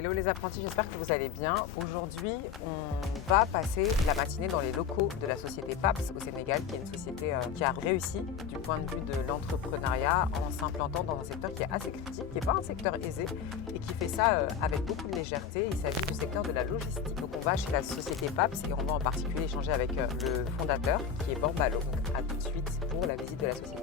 Hello les apprentis, j'espère que vous allez bien. Aujourd'hui, on va passer la matinée dans les locaux de la société PAPS au Sénégal, qui est une société qui a réussi du point de vue de l'entrepreneuriat en s'implantant dans un secteur qui est assez critique, qui n'est pas un secteur aisé et qui fait ça avec beaucoup de légèreté. Il s'agit du secteur de la logistique. Donc on va chez la société PAPS et on va en particulier échanger avec le fondateur qui est Bambalo. Donc à tout de suite pour la visite de la société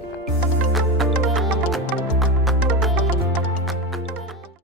PAPS.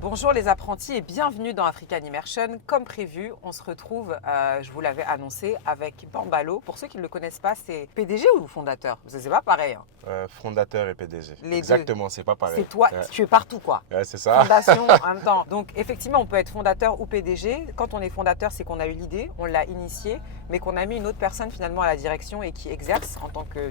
Bonjour les apprentis et bienvenue dans African Immersion. Comme prévu, on se retrouve, je vous l'avais annoncé, avec Bambalo. Pour ceux qui ne le connaissent pas, c'est PDG ou fondateur? C'est pas pareil. Hein. Fondateur et PDG. Les Exactement, deux. c'est pas pareil. C'est toi, tu es partout quoi. Ouais, c'est ça. Fondation en même temps. Donc effectivement, on peut être fondateur ou PDG. Quand on est fondateur, c'est qu'on a eu l'idée, on l'a initié, mais qu'on a mis une autre personne finalement à la direction et qui exerce en tant que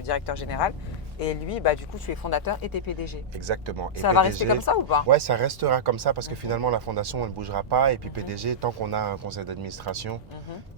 directeur général. Et lui, du coup, tu es fondateur et tu es PDG. Exactement. Et ça PDG, va rester comme ça ou pas? Ouais, ça restera comme ça parce que finalement, la fondation, elle ne bougera pas. Et puis PDG, tant qu'on a un conseil d'administration,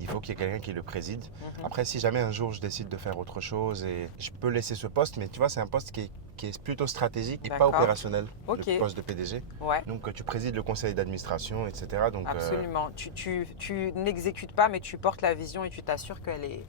il faut qu'il y ait quelqu'un qui le préside. Après, si jamais un jour je décide de faire autre chose, et je peux laisser ce poste, mais tu vois, c'est un poste qui est plutôt stratégique et pas opérationnel, le poste de PDG. Ouais. Donc, tu présides le conseil d'administration, etc. Donc, absolument. Tu n'exécutes pas, mais tu portes la vision et tu t'assures qu'elle est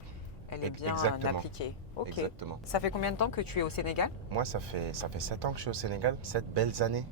bien appliquée. Ok. Exactement. Ça fait combien de temps que tu es au Sénégal? Moi, ça fait 7 ans que je suis au Sénégal, 7 belles années.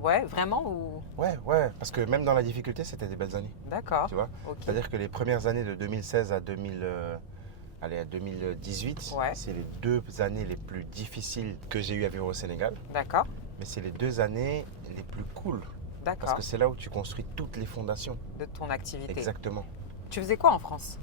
Ouais, vraiment ou... Ouais, parce que même dans la difficulté, c'était des belles années. D'accord. Tu vois, c'est-à-dire que les premières années de 2016 à 2018, c'est les 2 années les plus difficiles que j'ai eu à vivre au Sénégal. D'accord. Mais c'est les 2 années les plus cool. D'accord. Parce que c'est là où tu construis toutes les fondations de ton activité. Exactement. Tu faisais quoi en France?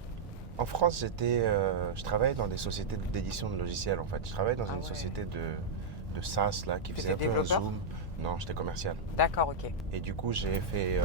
En France, je travaillais dans des sociétés d'édition de logiciels en fait. Je travaillais dans une société de SaaS là, qui faisait un peu un zoom. Non, j'étais commercial. D'accord, ok. Et du coup, j'ai fait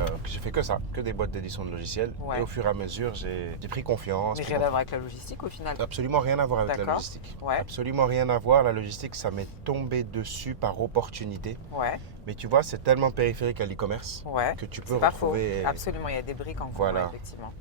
que ça, que des boîtes d'édition de logiciels. Et au fur et à mesure, j'ai pris confiance. Mais rien à voir avec la logistique au final? Absolument rien à voir avec la logistique. Ouais. Absolument rien à voir. La logistique, ça m'est tombé dessus par opportunité. Ouais. Mais tu vois, c'est tellement périphérique à l'e-commerce que tu peux retrouver… Faux. Absolument, il y a des briques en commun, effectivement.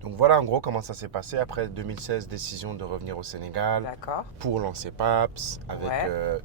Donc voilà en gros comment ça s'est passé. Après 2016, décision de revenir au Sénégal pour lancer PAPS avec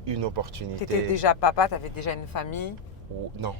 une opportunité. Tu étais déjà papa, tu avais déjà une famille? Non.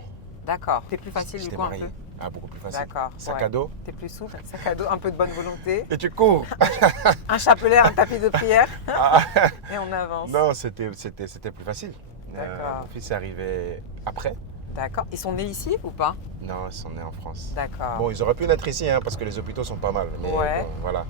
D'accord. C'était plus facile du coup un peu? Ah, beaucoup plus facile. D'accord. Sac à dos. T'es plus souple, sac à dos, un peu de bonne volonté. Et tu cours. Un chapelet, un tapis de prière. Et on avance. Non, c'était plus facile. Mon fils est arrivé après. D'accord. Ils sont nés ici ou pas? Non, ils sont nés en France. D'accord. Bon, ils auraient pu naître ici parce que les hôpitaux sont pas mal. Mais bon, voilà.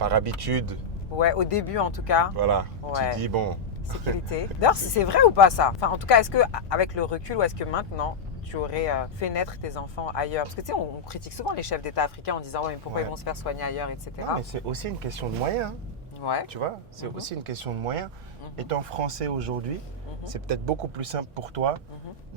Par habitude. Ouais, au début en tout cas. Voilà. Tu dis bon. Sécurité. D'ailleurs, c'est vrai ou pas ça? Enfin, en tout cas, est-ce que avec le recul ou est-ce que maintenant tu aurais fait naître tes enfants ailleurs? Parce que tu sais, on critique souvent les chefs d'État africains en disant mais pourquoi ils vont se faire soigner ailleurs, etc. Non, mais c'est aussi une question de moyens. Ouais. Tu vois, c'est aussi une question de moyens. Étant français aujourd'hui, c'est peut-être beaucoup plus simple pour toi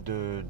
de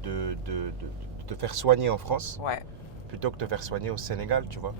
te faire soigner en France plutôt que de te faire soigner au Sénégal, tu vois.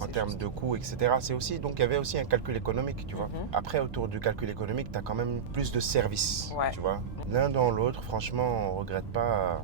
En termes de coûts, etc. C'est aussi, donc il y avait aussi un calcul économique, tu vois. Après, autour du calcul économique, tu as quand même plus de services, tu vois. L'un dans l'autre, franchement, on regrette pas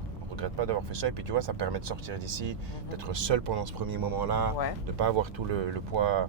d'avoir fait ça. Et puis tu vois, ça permet de sortir d'ici, d'être seul pendant ce premier moment-là, de ne pas avoir tout le poids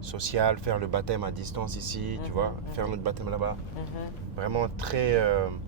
social, faire le baptême à distance ici, tu vois, faire notre baptême là-bas. Vraiment très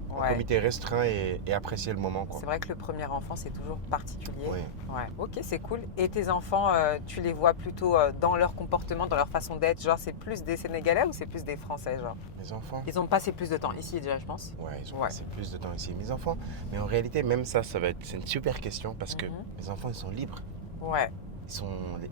en comité restreint et apprécier le moment. C'est vrai que le premier enfant, c'est toujours particulier. Oui. Ouais. Ok, c'est cool. Et tes enfants, tu les vois plutôt dans leur comportement, dans leur façon d'être, genre c'est plus des Sénégalais ou c'est plus des Français, genre? Mes enfants? Ils ont passé plus de temps ici déjà, je pense. Ouais, ils ont passé plus de temps ici. Mes enfants, mais en réalité, même ça c'est une super question parce que mes enfants, ils sont libres. Ouais.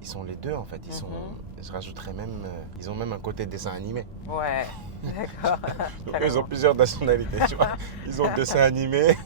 Ils sont les deux en fait. Je rajouterais même, ils ont même un côté dessin animé. Ouais, d'accord. Donc ils ont plusieurs nationalités, tu vois. Ils ont dessin animé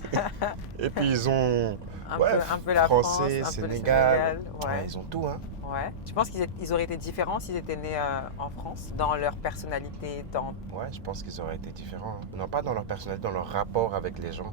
et puis ils ont un peu la français, France, un peu Sénégal. Le Sénégal. Ils ont tout, hein. Ouais. Tu penses qu'ils auraient été différents s'ils étaient nés en France, dans leur personnalité, Ouais, je pense qu'ils auraient été différents. Non, pas dans leur personnalité, dans leur rapport avec les gens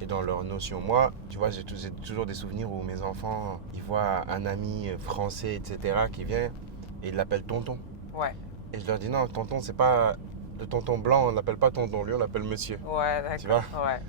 et dans leurs notions. Moi, tu vois, j'ai toujours des souvenirs où mes enfants, ils voient un ami français, etc., qui vient et ils l'appellent tonton. Ouais. Et je leur dis non, tonton, c'est pas le tonton blanc, on l'appelle pas tonton, lui, on l'appelle monsieur. Ouais, d'accord. Tu vois? Ouais.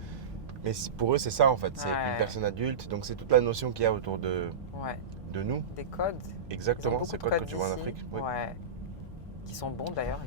Mais pour eux, c'est ça en fait, c'est une personne adulte, donc c'est toute la notion qu'il y a autour de nous. Des codes. Exactement, ces codes que tu vois en Afrique. Ouais. Qui sont bons d'ailleurs.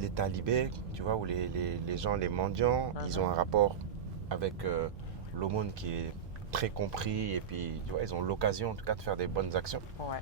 Les talibés, tu vois, ou les gens, les mendiants, ils ont un rapport avec l'aumône qui est très compris et puis tu vois, ils ont l'occasion en tout cas de faire des bonnes actions. Ouais.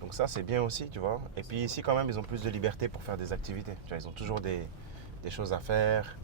Donc ça, c'est bien aussi, tu vois. Et puis ici, quand même, ils ont plus de liberté pour faire des activités. Tu vois, ils ont toujours des choses à faire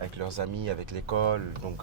avec leurs amis, avec l'école. Donc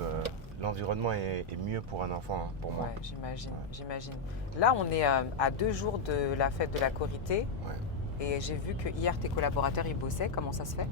l'environnement est mieux pour un enfant, hein, pour moi. Ouais, j'imagine. Là, on est à 2 jours de la fête de la Korité. Ouais. Et j'ai vu que hier, tes collaborateurs, ils bossaient. Comment ça se fait?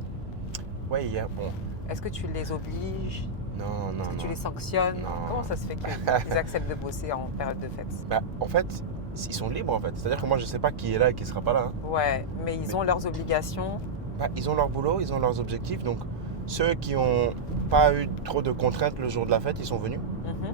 Ouais, hier, bon. Est-ce que tu les obliges? Non, non, Est-ce que non. tu les sanctionnes? Non. Comment ça se fait qu'ils acceptent de bosser en période de fête? Bah, en fait, ils sont libres, en fait. C'est-à-dire que moi, je ne sais pas qui est là et qui ne sera pas là. Hein. Ouais, mais ils ont leurs obligations. Bah, ils ont leur boulot, ils ont leurs objectifs. Donc, ceux qui n'ont pas eu trop de contraintes le jour de la fête, ils sont venus.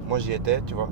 Moi, j'y étais, tu vois.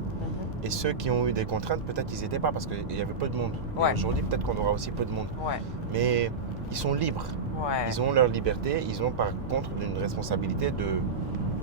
Et ceux qui ont eu des contraintes, peut-être ils n'y étaient pas parce qu'il y avait peu de monde. Ouais. Aujourd'hui, peut-être qu'on aura aussi peu de monde. Ouais. Mais ils sont libres. Ouais. Ils ont leur liberté. Ils ont par contre une responsabilité de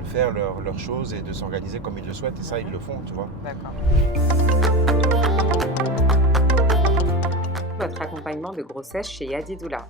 faire leurs choses et de s'organiser comme ils le souhaitent. Et ça, ils le font, tu vois. D'accord. Votre accompagnement de grossesse chez Yadidoula.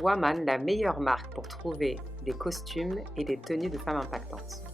Woman, la meilleure marque pour trouver des costumes et des tenues de femmes impactantes.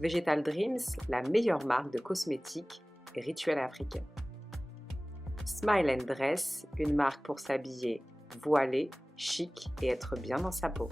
Vegetal Dreams, la meilleure marque de cosmétiques et rituels africains. Smile and Dress, une marque pour s'habiller voilé, chic et être bien dans sa peau.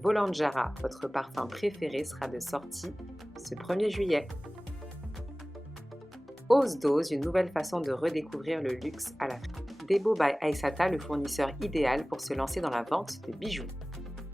Volanjara, votre parfum préféré, sera de sortie ce 1er juillet. Ose Dose, une nouvelle façon de redécouvrir le luxe à l'Afrique. Debo by Aïsata, le fournisseur idéal pour se lancer dans la vente de bijoux.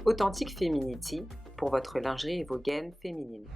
Authentic Femininity, pour votre lingerie et vos gaines féminines.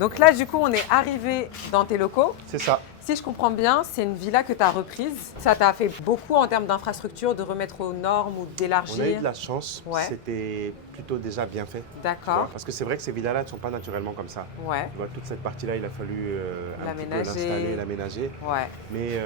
Donc là, du coup, on est arrivé dans tes locaux. C'est ça. Si je comprends bien, c'est une villa que tu as reprise. Ça t'a fait beaucoup en termes d'infrastructure, de remettre aux normes ou d'élargir. On a eu de la chance. Ouais. C'était plutôt déjà bien fait. D'accord. Parce que c'est vrai que ces villas-là ne sont pas naturellement comme ça. Ouais. Tu vois, toute cette partie-là, il a fallu un petit peu L'aménager. l'installer, l'aménager. Ouais. Mais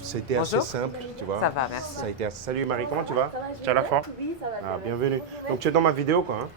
c'était assez simple, tu vois. Ça va, merci. Ça a été assez... Salut Marie, comment tu vas? Tu as la forme? Oui, ça va. Ah, bienvenue. Donc tu es dans ma vidéo, quoi. Hein?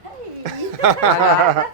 Voilà.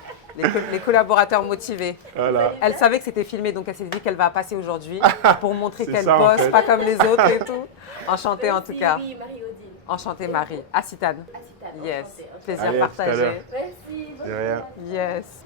Les collaborateurs motivés. Voilà. Elle savait que c'était filmé, donc elle s'est dit qu'elle va passer aujourd'hui pour montrer C'est qu'elle ça, en bosse, fait. pas comme les autres et tout. Enchantée en tout cas. Oui, Marie-Odile. Enchantée Marie. Assitane. Assitane, Yes. enchantée. Plaisir Allez, à tout à partagé. l'heure. Merci. De rien. Yes.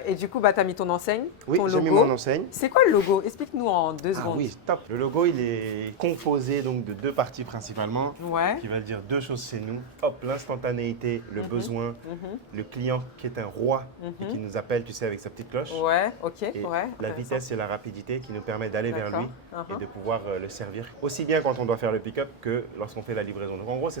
Et du coup, tu as mis ton enseigne, Oui, ton j'ai mis logo. mon enseigne. C'est quoi le logo? Explique-nous en 2 Ah secondes. oui, top. Le logo, il est composé donc de 2 parties principalement. Ouais. Qui veulent dire 2 choses, c'est nous. Hop, l'instantanéité, le besoin, Mhm. le client qui est un roi et qui nous appelle, tu sais, avec sa petite cloche. Ouais, ok. Et Ouais. la vitesse et la rapidité qui nous permet d'aller vers lui D'accord. et de pouvoir le servir. Aussi bien quand on doit faire le pick-up que lorsqu'on fait la livraison. Donc en gros, c'est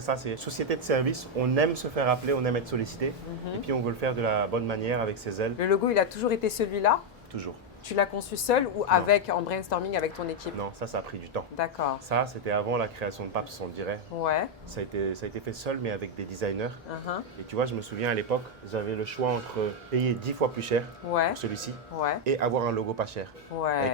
ça, c'est société de service. On aime se faire appeler, on aime être sollicité. Et puis on veut le faire de la bonne manière avec ses ailes, Le logo, il a toujours été celui-là? toujours. Tu l'as conçu seul ou en brainstorming avec ton équipe? Non, ça a pris du temps. D'accord. Ça, c'était avant la création de Paps, on dirait. Ouais. Ça a été fait seul, mais avec des designers. Uh-huh. Et tu vois, je me souviens à l'époque, j'avais le choix entre payer 10 fois plus cher Ouais. pour celui-ci Ouais. et avoir un logo pas cher, Ouais. avec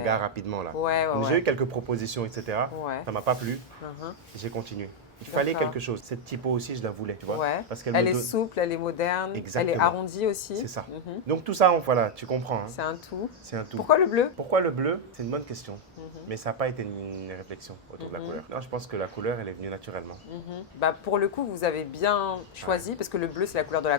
un gars rapidement là. Ouais, Donc ouais. j'ai eu quelques propositions, etc. Ouais. Ça m'a pas plu, Uh-huh. j'ai continué. Il fallait D'accord. quelque chose. Cette typo aussi, je la voulais, tu vois. Ouais. Parce qu'elle Elle me est donne- souple, elle est moderne, elle est Exactement. arrondie aussi. C'est ça. Mhm. Donc tout ça, voilà, tu comprends. Hein. C'est un tout. C'est un tout. Pourquoi le bleu? Pourquoi le bleu? C'est une bonne question. Mhm. Mais ça n'a pas été une réflexion autour de la Mhm. couleur. Non, je pense que la couleur, elle est venue naturellement. Mhm. Bah, pour le coup, vous avez bien choisi parce que le bleu, c'est la couleur de la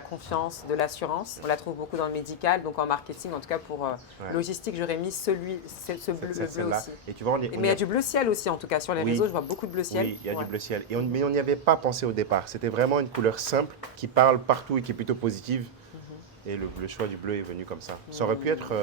confiance, de l'assurance. On la trouve beaucoup dans le médical, donc en marketing, en tout cas pour logistique, j'aurais mis ce bleu, le bleu Celle-là. aussi. Et tu vois, Mais il y a du bleu ciel aussi, en tout cas sur les Oui. réseaux, je vois beaucoup de bleu ciel. Oui, il y a Ouais. du bleu ciel. Mais on n'y avait pas pensé au départ. C'était vraiment une couleur simple qui parle partout et qui est plutôt positive. Mhm. Et le choix du bleu est venu comme ça. Ça aurait pu être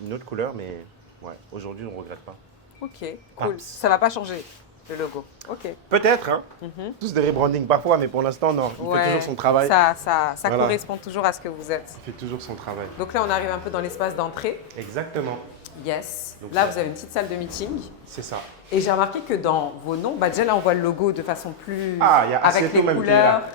une autre couleur, mais ouais, aujourd'hui, on ne regrette pas. Ok, cool. Paps. Ça va pas changer le logo. Ok. Peut-être, hein. Mhm. Tous des rebrandings parfois, mais pour l'instant, non. Il Ouais, fait toujours son travail. Ça Voilà. correspond toujours à ce que vous êtes. Il fait toujours son travail. Donc là, on arrive un peu dans l'espace d'entrée. Exactement. Yes. Donc Là, ça- vous avez une petite salle de meeting. C'est ça. Et j'ai remarqué que dans vos noms, bah déjà là, on voit le logo de façon plus. Ah, il y a avec Asseto les même qui est couleurs. là.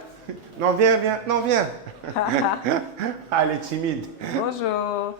Non, viens, viens. Non, viens. Ah, elle est timide. Bonjour.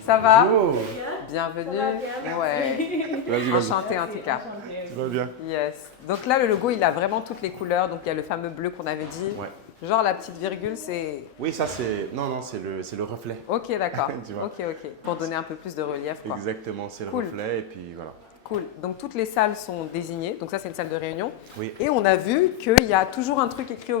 Ça va? Bonjour. Bienvenue. Ça va bien, merci. Ouais. Vas-y, vas-y. Enchantée en tout cas. Tu vas bien? Yes. Donc là, le logo, il a vraiment toutes les couleurs. Donc il y a le fameux bleu qu'on avait dit. Ouais. Genre la petite virgule, c'est. Oui, ça c'est. Non, non, c'est le reflet. Ok, d'accord. Tu vois. Ok. Pour donner un peu plus de relief, quoi. Exactement, c'est le Cool. reflet et puis voilà. Cool. Donc toutes les salles sont désignées. Donc ça, c'est une salle de réunion. Oui. Et on a vu qu'il y a toujours un truc écrit au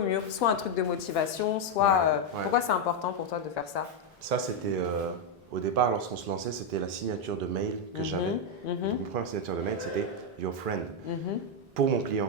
mur, soit un truc de motivation, soit. Ouais. Pourquoi c'est important pour toi de faire ça? Ça, c'était Au départ, lorsqu'on se lançait, c'était la signature de mail que j'avais. Donc, ma première signature de mail, c'était Your Friend. Pour mon client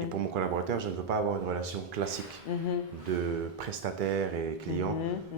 et pour mon collaborateur, je ne veux pas avoir une relation classique de prestataire et client.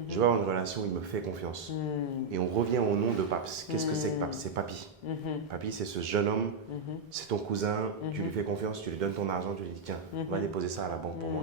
Je veux avoir une relation où il me fait confiance. Et on revient au nom de Paps. Qu'est-ce que c'est que Paps? C'est Papy. Papy, c'est ce jeune homme, c'est ton cousin, tu lui fais confiance, tu lui donnes ton argent, tu lui dis tiens, va déposer ça à la banque pour moi.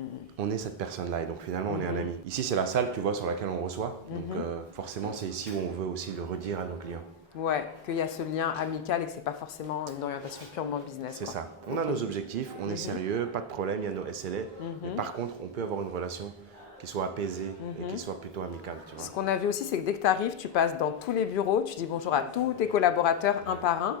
On est cette personne-là et donc finalement on est un ami. Ici, c'est la salle, tu vois, sur laquelle on reçoit. Donc forcément, c'est ici où on veut aussi le redire à nos clients. Ouais, qu'il y a ce lien amical et que ce n'est pas forcément une orientation purement business. C'est ça. On a nos objectifs, on est sérieux, pas de problème, il y a nos SLA. Mais par contre, on peut avoir une relation qui soit apaisée et qui soit plutôt amicale. Tu vois. Ce qu'on a vu aussi, c'est que dès que tu arrives, tu passes dans tous les bureaux, tu dis bonjour à tous tes collaborateurs un par un,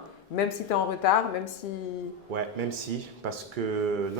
même si tu es en retard, même si… Ouais, même si, parce que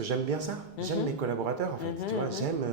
j'aime bien ça. J'aime mes collaborateurs en fait. Tu vois, j'aime…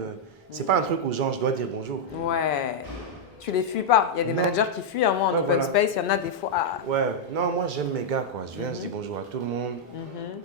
c'est pas un truc où genre je dois dire bonjour. Ouais. Tu les fuis pas. Il y a des managers qui fuient. Moi, en open space, il y en a des fois. Ouais, non, moi j'aime mes gars quoi. Je viens, je dis bonjour à tout le monde.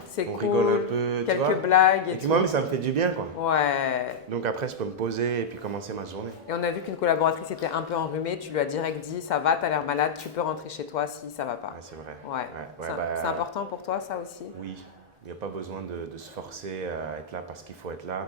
C'est cool. On rigole un peu. Quelques blagues. Et puis moi, ça me fait du bien quoi. Ouais. Donc après, je peux me poser et puis commencer ma journée. Et on a vu qu'une collaboratrice était un peu enrhumée. Tu lui as direct dit ça va, tu as l'air malade, tu peux rentrer chez toi si ça va pas. Ouais, c'est vrai. Ouais. C'est important pour toi ça aussi? Oui. Il n'y a pas besoin de se forcer à être là parce qu'il faut être là.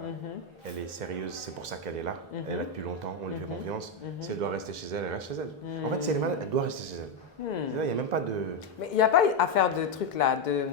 Elle est sérieuse, c'est pour ça qu'elle est là. Elle est là depuis longtemps, on lui fait confiance. Si elle doit rester chez elle, elle reste chez elle. En fait, si elle est malade, elle doit rester chez elle. Il n'y a même pas de… Mais il n'y a pas à faire de trucs là, de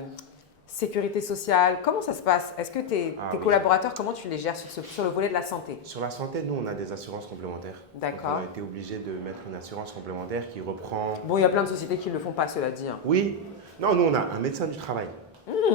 sécurité sociale. Comment ça se passe? Est-ce que tes collaborateurs, comment tu les gères sur le volet de la santé? Sur la santé, nous, on a des assurances complémentaires. D'accord. On a été obligé de mettre une assurance complémentaire qui reprend… Bon, il y a plein de sociétés qui ne le font pas, cela dit. Oui. Non, nous, on a un médecin du travail.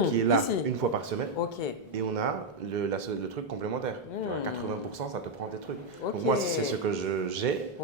Qui est là une fois par semaine. Et on a le truc complémentaire. Tu vois, 80%, ça te prend tes trucs. Donc moi, c'est ce que j'ai.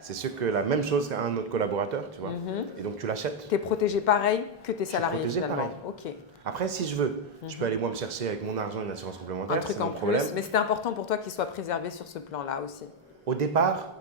C'est la même chose qu'un autre collaborateur, tu vois. Et donc tu l'achètes. Tu es protégé pareil que tes salariés finalement. Pareil. Après, si je veux, je peux aller moi me chercher avec mon argent une assurance complémentaire. Un truc en plus. Mais c'était important pour toi qu'il soit préservé sur ce plan-là aussi. Au départ,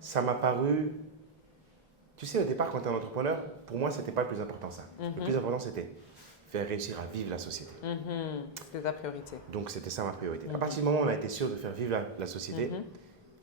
ça m'a paru… Tu sais, au départ, quand tu es un entrepreneur, pour moi, c'était pas le plus important ça. Le plus important, c'était faire réussir à vivre la société. C'était ta priorité. Donc, c'était ça ma priorité. À partir du moment où on a été sûr de faire vivre la société,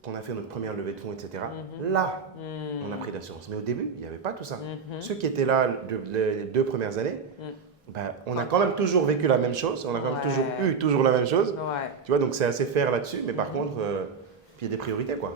qu'on a fait notre première levée de fonds, etc., là, on a pris d'assurance. Mais au début, il n'y avait pas tout ça. Ceux qui étaient là les 2 premières années, on a quand même toujours vécu la même chose. On a quand même toujours la même chose. Tu vois, donc c'est assez fair là-dessus. Mais par contre, il y a des priorités, quoi.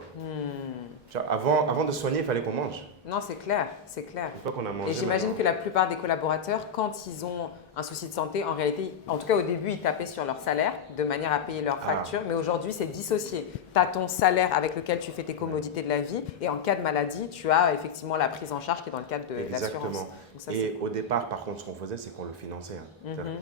Tu vois, avant de se soigner, il fallait qu'on mange. Non, c'est clair, c'est clair. Une fois qu'on a mangé, et j'imagine que la plupart des collaborateurs, quand ils ont un souci de santé, en réalité, en tout cas au début, ils tapaient sur leur salaire de manière à payer leurs factures. Mais aujourd'hui, c'est dissocié. Tu as ton salaire avec lequel tu fais tes commodités de la vie. Et en cas de maladie, tu as effectivement la prise en charge qui est dans le cadre de l'assurance. Exactement. Et au départ, par contre, ce qu'on faisait, c'est qu'on le finançait.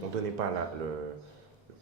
On ne donnait pas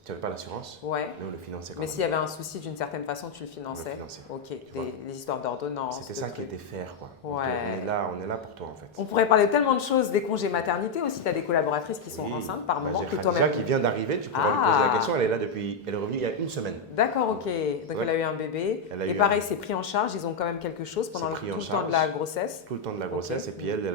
tu n'avais pas l'assurance, mais on le finançait quand même. Mais s'il y avait un souci d'une certaine façon, tu le finançais. Ok, les histoires d'ordonnance. C'était ça qui était fair, quoi. On est là pour toi en fait. On pourrait parler de tellement de choses, des congés maternité aussi. Tu as des collaboratrices qui sont enceintes par moment. J'ai Khadija qui vient d'arriver, tu pourras lui poser la question. Elle est là depuis, elle est revenue il y a 1 semaine. D'accord, ok. Donc elle a eu un bébé. Et pareil, c'est pris en charge. Ils ont quand même quelque chose pendant tout le temps de la grossesse. Tout le temps de la grossesse. Et puis elle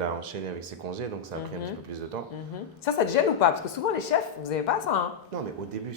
a enchaîné avec ses congés, donc ça a pris un petit peu plus de temps. Ça te gêne ou pas? Parce que souvent les chefs, vous n'avez pas ça. Non, mais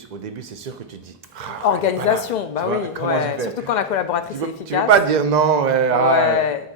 au début, c'est sûr que tu dis… Organisation, bah oui, surtout quand la collaboratrice est efficace. Tu ne peux pas dire non,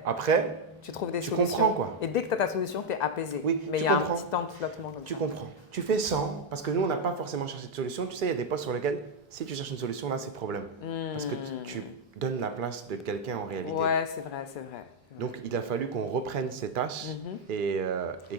après, tu trouves des solutions. Comprends quoi. Et dès que tu as ta solution, tu es apaisé. Oui, mais il y a un petit temps de flottement comme ça. Tu comprends. Tu fais 100, parce que nous, on n'a pas forcément cherché de solution. Tu sais, il y a des postes sur lesquels, si tu cherches une solution, là, c'est problème. Parce que tu donnes la place de quelqu'un en réalité. Ouais, c'est vrai, c'est vrai. Donc, il a fallu qu'on reprenne ses tâches et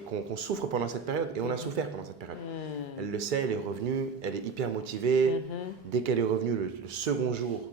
qu'on souffre pendant cette période. Et on a souffert pendant cette période. Elle le sait, elle est revenue, elle est hyper motivée. Dès qu'elle est revenue, le second jour,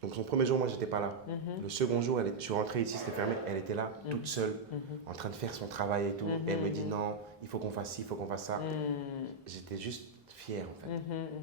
donc son premier jour, moi, je n'étais pas là. Le second jour, je suis rentré ici, c'était fermé. Elle était là, toute seule, en train de faire son travail et tout. Et elle me dit non, il faut qu'on fasse ci, il faut qu'on fasse ça. J'étais juste fier, en fait.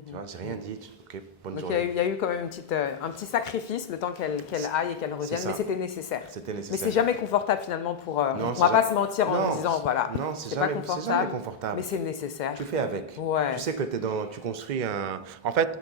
Tu vois, j'ai rien dit. Ok, bonne journée. Il y a eu quand même un petit sacrifice, le temps qu'elle aille et qu'elle revienne, mais c'était nécessaire. C'était nécessaire. Mais c'est jamais confortable finalement pour… on ne va pas se mentir en disant voilà, c'est pas jamais confortable, mais c'est nécessaire. Tu fais avec. Tu sais que tu construis un… En fait,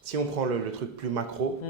si on prend le truc plus macro,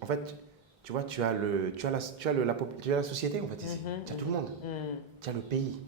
en fait, tu vois, tu as la société en fait ici. Tu as tout le monde. Tu as le pays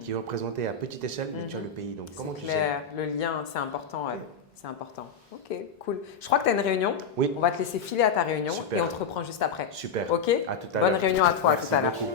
qui est représenté à petite échelle, mais tu as le pays. Donc comment tu gères ? Le lien, c'est important. C'est important. Ok, cool. Je crois que tu as une réunion. Oui. On va te laisser filer à ta réunion Super. et on te reprend juste après. Super. Ok. À tout à l'heure. Bonne réunion à toi. Merci à tout à l'heure. beaucoup.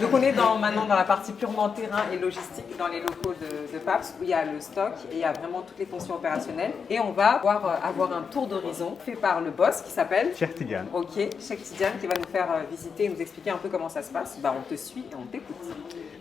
Donc on est maintenant dans la partie purement terrain et logistique dans les locaux de PAPS où il y a le stock et il y a vraiment toutes les fonctions opérationnelles. Et on va avoir un tour d'horizon fait par le boss qui s'appelle Cheikh Tidiane. Ok, Cheikh Tidiane qui va nous faire visiter et nous expliquer un peu comment ça se passe. Bah, on te suit et on t'écoute.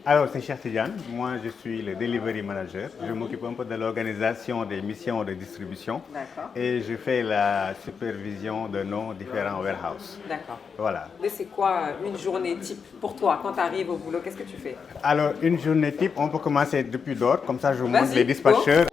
Alors, c'est Cheikh Tidiane. Moi, je suis le delivery manager. Je m'occupe un peu de l'organisation des missions de distribution. D'accord. Et je fais la supervision de nos différents warehouses. D'accord. Voilà. Et c'est quoi une journée type pour toi quand tu arrives au boulot? Qu'est-ce que tu fais? Alors, une journée type, on peut commencer depuis dehors. Comme ça, je vous montre les Go. dispatchers.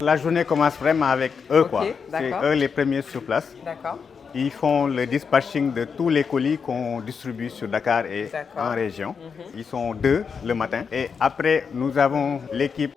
La journée commence vraiment avec eux, Ok, quoi. C'est d'accord. eux les premiers sur place. D'accord. Ils font le dispatching de tous les colis qu'on distribue sur Dakar et D'accord. en région. Ils sont 2 le matin. Et après, nous avons l'équipe.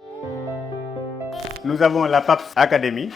Nous avons la PAPS Academy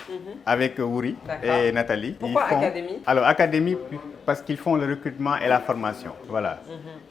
avec Wouri et Nathalie. Pourquoi Academy? Alors, Academy, parce qu'ils font le recrutement et la formation. Voilà.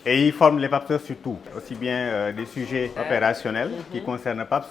Et ils forment les PAPSeurs sur tout. Aussi bien des sujets opérationnels qui concernent PAPS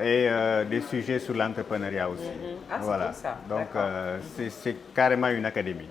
et des sujets sur l'entrepreneuriat aussi. Ah, c'est voilà. cool ça. Donc, D'accord. c'est carrément une académie.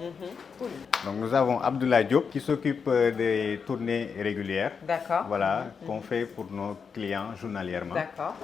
Cool. Donc, nous avons Abdoulaye Diop qui s'occupe des tournées régulières. D'accord. Voilà, qu'on fait pour nos clients journalièrement. D'accord.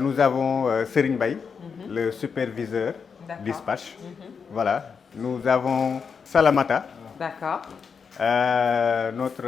Nous avons Serigne Baye, le superviseur D'accord. dispatch. Voilà. Nous avons Salamata, D'accord. notre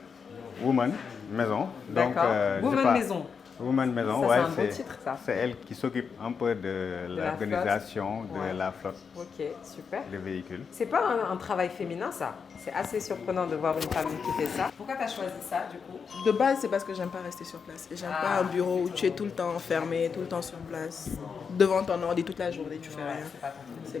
woman maison. Donc, D'accord. je sais Woman pas, maison. Woman maison, Ça, ouais, c'est un beau titre, ça. c'est elle qui s'occupe un peu de la l'organisation flotte. Ouais. de la flotte Ok, super. de véhicules. C'est pas un travail féminin, ça. C'est assez surprenant de voir une femme qui fait ça. Pourquoi tu as choisi ça, du coup? De base, c'est parce que j'aime pas rester sur place. Et j'aime pas un bureau où tu es tout le temps enfermé, tout le temps sur place, devant ton ordi toute la journée, tu fais rien.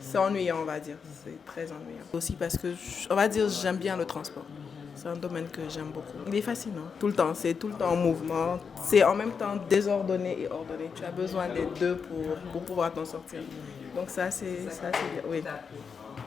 C'est ennuyant, on va dire. C'est très ennuyant. Aussi parce que, on va dire, j'aime bien le transport. C'est un domaine que j'aime beaucoup. Il est fascinant. Tout le temps, c'est tout le temps en mouvement. C'est en même temps désordonné et ordonné. Tu as besoin des deux pour pouvoir t'en sortir. Donc ça, c'est bien. Oui.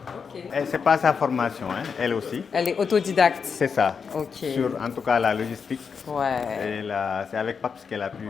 Ok. Et c'est pas sa formation, hein, elle aussi. Elle est autodidacte. C'est ça. Ok. Sur, en tout cas, la logistique. Ouais. Et c'est avec PAPS qu'elle a pu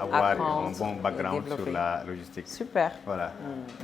avoir Apprendre un bon background et développer. sur la logistique. Super. Voilà.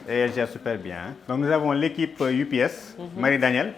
Et elle gère super bien. Hein. Donc nous avons l'équipe UPS, Marie-Danielle.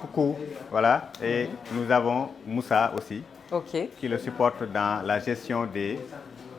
Coucou. Voilà. Et nous avons Moussa aussi, Ok. qui le supporte dans la gestion des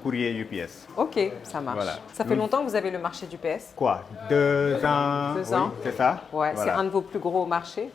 courriers UPS. Ok, ça marche. Voilà. Ça fait longtemps que vous avez le marché du PS? Quoi? 2 ans? 2 oui, ans. c'est ça? Ouais, Voilà. c'est un de vos plus gros marchés?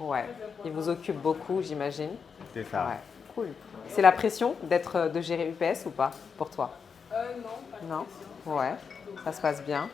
Ouais. Il vous occupe beaucoup, j'imagine. C'est ça. Ouais, cool. C'est la pression de gérer UPS ou pas pour toi? Non. Non? Ouais. Ça se passe bien.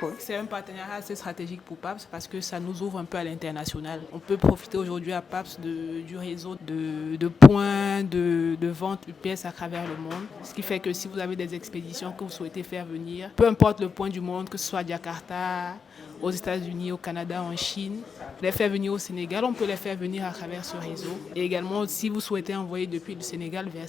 Cool. C'est un partenariat assez stratégique pour PAPS parce que ça nous ouvre un peu à l'international. On peut profiter aujourd'hui à PAPS du réseau de points de vente UPS à travers le monde. Ce qui fait que si vous avez des expéditions que vous souhaitez faire venir, peu importe le point du monde, que ce soit à Jakarta, aux États-Unis, au Canada, en Chine, les faire venir au Sénégal, on peut les faire venir à travers ce réseau. Et également, si vous souhaitez envoyer depuis le Sénégal vers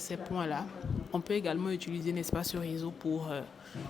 ces points-là, on peut également utiliser, n'est-ce pas, ce réseau pour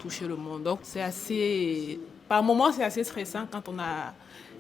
toucher le monde. Donc, c'est assez... Par moments, c'est assez stressant quand on a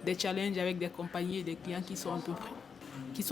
des challenges avec des compagnies et des clients qui sont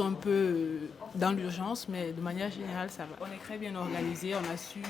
un peu dans l'urgence, mais de manière générale, ça va. On est très bien organisé, on a su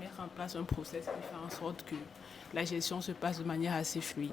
mettre en place un process qui fait en sorte que la gestion se passe de manière assez fluide.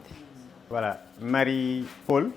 Voilà. Marie-Paul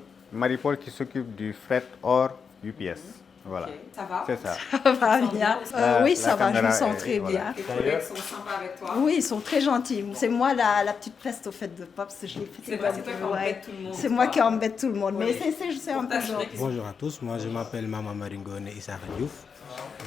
qui s'occupe du fret hors UPS. Voilà. Ok. Ça va? C'est ça. Ça va bien. Oui, ça va, je me sens très voilà. bien. Les collègues sont sympas avec toi? Oui, ils sont très gentils. C'est moi la petite peste au fait de PAPS. Je l'ai fait. C'est vrai, c'est toi qui embête tout le monde. C'est moi qui embête tout le monde. Mais Oui. c'est un peu genre. Bonjour à tous, moi je m'appelle Mama Maringone Issa Diouf.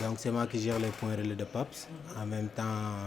Donc c'est moi qui gère les points relais de PAPS, en même temps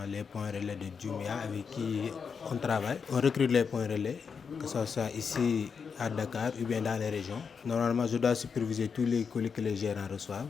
les points relais de Jumia avec qui on travaille. On recrute les points relais, que ce soit ici à Dakar ou bien dans les régions. Normalement je dois superviser tous les colis que les gérants reçoivent.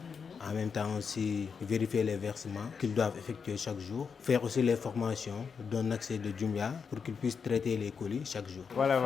En même temps aussi vérifier les versements qu'ils doivent effectuer chaque jour. Faire aussi les formations d'un accès de Jumia pour qu'ils puissent traiter les colis chaque jour. Voilà.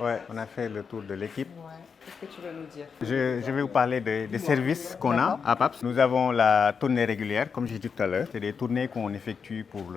Ouais, on a fait le tour de l'équipe. Qu'est-ce que tu veux nous dire? Je vais vous parler des services qu'on a à PAPS. Nous avons la tournée régulière, comme j'ai dit tout à l'heure. C'est des tournées qu'on effectue pour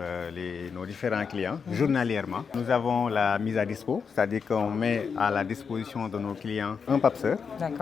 nos différents clients, journalièrement. Nous avons la mise à dispo, c'est-à-dire qu'on met à la disposition de nos clients un PAPSeur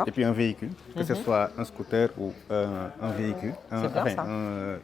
et puis un véhicule, que ce soit un scooter ou un véhicule,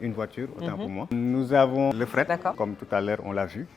une voiture, autant pour moi. Nous avons le fret, comme tout à l'heure on l'a vu,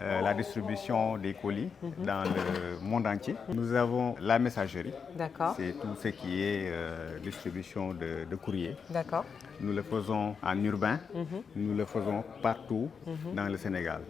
la distribution des colis dans le monde entier. Nous avons la messagerie. C'est tout ce qui est distribution de courrier. Nous le faisons en urbain, nous le faisons partout dans le Sénégal.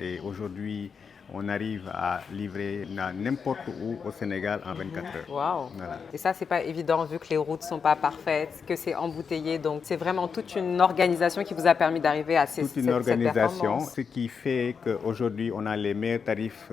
Et aujourd'hui, on arrive à livrer n'importe où au Sénégal en 24 heures. Waouh! Voilà. Et ça, c'est pas évident vu que les routes ne sont pas parfaites, que c'est embouteillé. Donc, c'est vraiment toute une organisation qui vous a permis d'arriver à cette performance. Ce qui fait qu'aujourd'hui, on a les meilleurs tarifs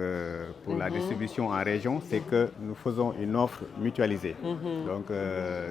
pour la distribution en région, c'est que nous faisons une offre mutualisée. Donc,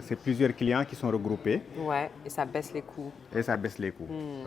c'est plusieurs clients qui sont regroupés. Ouais, et ça baisse les coûts.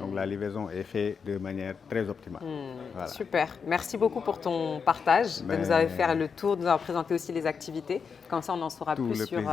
Donc, la livraison est faite de manière très optimale. Voilà. Super. Merci beaucoup pour ton partage, de nous avoir fait le tour, de nous avoir présenté aussi les activités. Comme ça, on en saura plus sur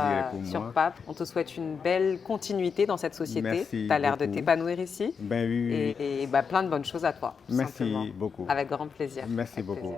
PAPS. On te souhaite une belle continuité dans cette société. Tu as l'air de t'épanouir ici. Oui. Et plein de bonnes choses à toi. Merci beaucoup. Avec grand plaisir. Merci beaucoup.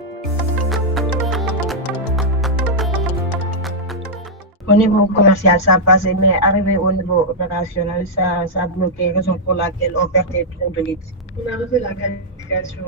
Au niveau commercial, ça passait, mais arrivé au niveau opérationnel, ça a bloqué, raison pour laquelle on perdait trop de litres. On a refait la qualification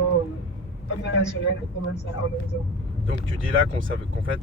opérationnelle et commerciale en même temps. Donc tu dis là qu'en fait,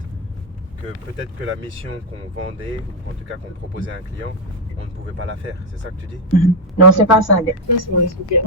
que peut-être que la mission qu'on vendait, ou en tout cas qu'on proposait à un client, on ne pouvait pas la faire. C'est ça que tu dis? Non, c'est pas ça. Laisse-moi expliquer.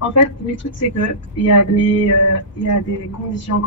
En fait, le truc, c'est qu'il y a des conditions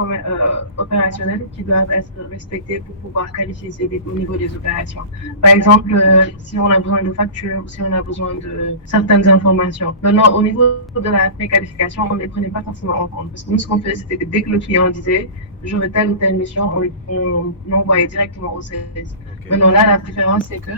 opérationnelles qui doivent être respectées pour pouvoir qualifier au niveau des opérations. Par exemple, si on a besoin de factures, si on a besoin de certaines informations. Maintenant, au niveau de la préqualification, on ne les prenait pas forcément en compte. Parce que nous, ce qu'on faisait, c'était que dès que le client disait « je veux telle ou telle mission », on l'envoyait directement au service. Maintenant, là, la différence, c'est que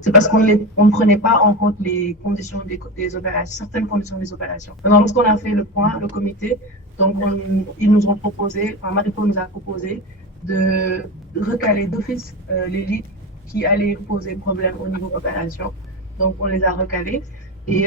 c'est parce qu'on ne prenait pas en compte les conditions des opérations, certaines conditions des opérations. Maintenant, lorsqu'on a fait le point, le comité, donc ils nous ont proposé, Maripo nous a proposé de recaler d'office les litres qui allaient poser problème au niveau opération. Donc, on les a recalés. Et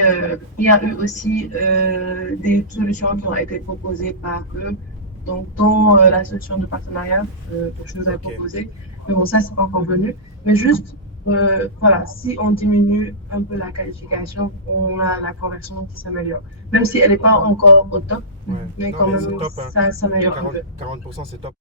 il y a eu aussi des solutions qui ont été proposées par eux, donc dont la solution de partenariat que je nous ai proposée. Mais bon, ça, c'est pas encore venu. Mais juste, voilà, si on diminue un peu la qualification, on a la conversion qui s'améliore. Même si elle n'est pas encore au top, mais quand même, ça s'améliore un peu. 40%, c'est top.